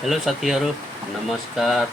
Hello साथीहरू, नमस्कार।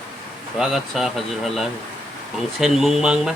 स्वागत छ हजुरहरूलाई हङछेन मुङमाङमा।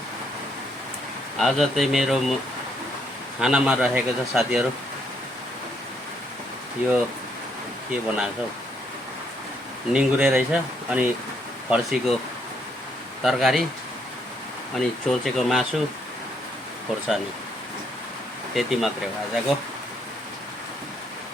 आज चाहिँ मेरो खानामा रहेको छ साथीहरू, यो के बनाएको छ, निङ्गुरे रहेछ, अनि फर्सीको तरकारी, अनि चोचेको मासु, खोर्सानी, त्यति मात्रै हो आजको।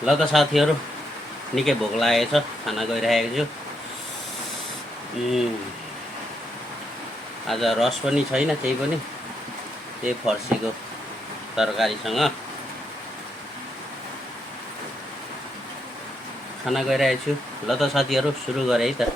ल त साथीहरू, निकै भोक लागेको छ, खाना गइरहेको छु। आज रस पनि छैन, केही पनि, त्यही फर्सीको तरकारीसँग खाना गइरहेको छु। ल त साथीहरू, सुरु गरे है त।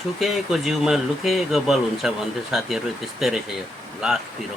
सुकेको जिउमा लुकेको बल हुन्छ भन्थ्यो साथीहरू, त्यस्तै रहेछ यो लास्ट पिरो।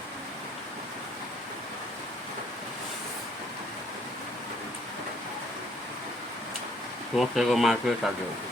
सोचेको मासु साथीहरू।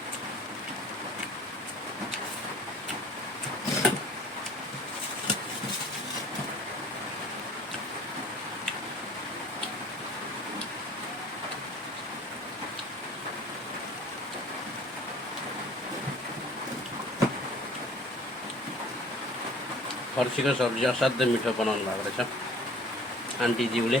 फर्सीको सब्जी असाध्यै मिठो बनाउनु भएको रहेछ आन्टीज्यूले।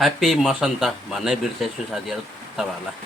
ह्याप्पी मसन्त भन्नै बिर्सेछु साथीहरू तपाईँहरूलाई।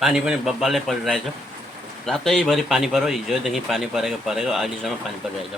पानी पनि बब्बालै परिरहेछ। रातैभरि पानी पऱ्यो, हिजोदेखि पानी परेको अहिलेसम्म पानी परिरहेछ।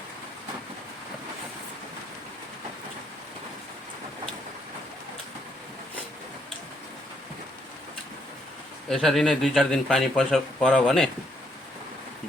यसरी नै 2-4 दिन पानी पर्यो भने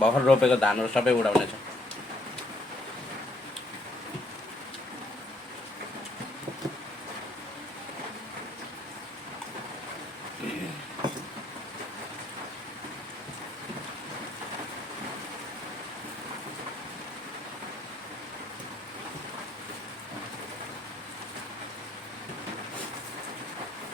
भर्खर रोपेको धानहरू सबै उडाउनेछ।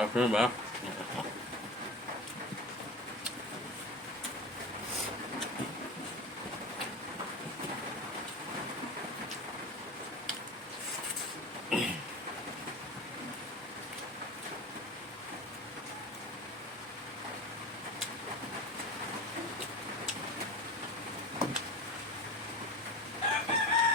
Afternoon, Bob.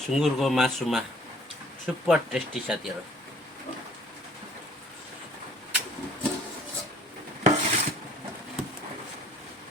सुँगुरको मासुमा सुपर टेस्टी साथीहरू।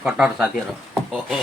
कटर साथीहरू, ओहो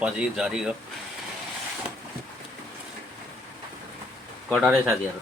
पछि झरियो कटरै साथीहरू।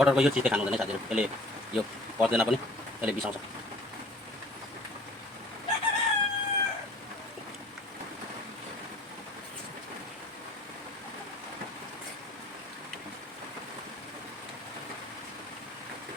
कटहरको यो चिज चाहिँ खानु हुँदैन साथीहरू, यसले यो पर्दैन पनि, यसले बिसाउँछ।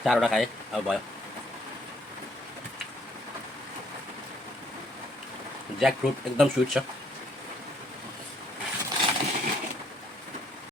चारवटा खाएँ, अब भयो। ज्याक फ्रुट एकदम स्विट छ।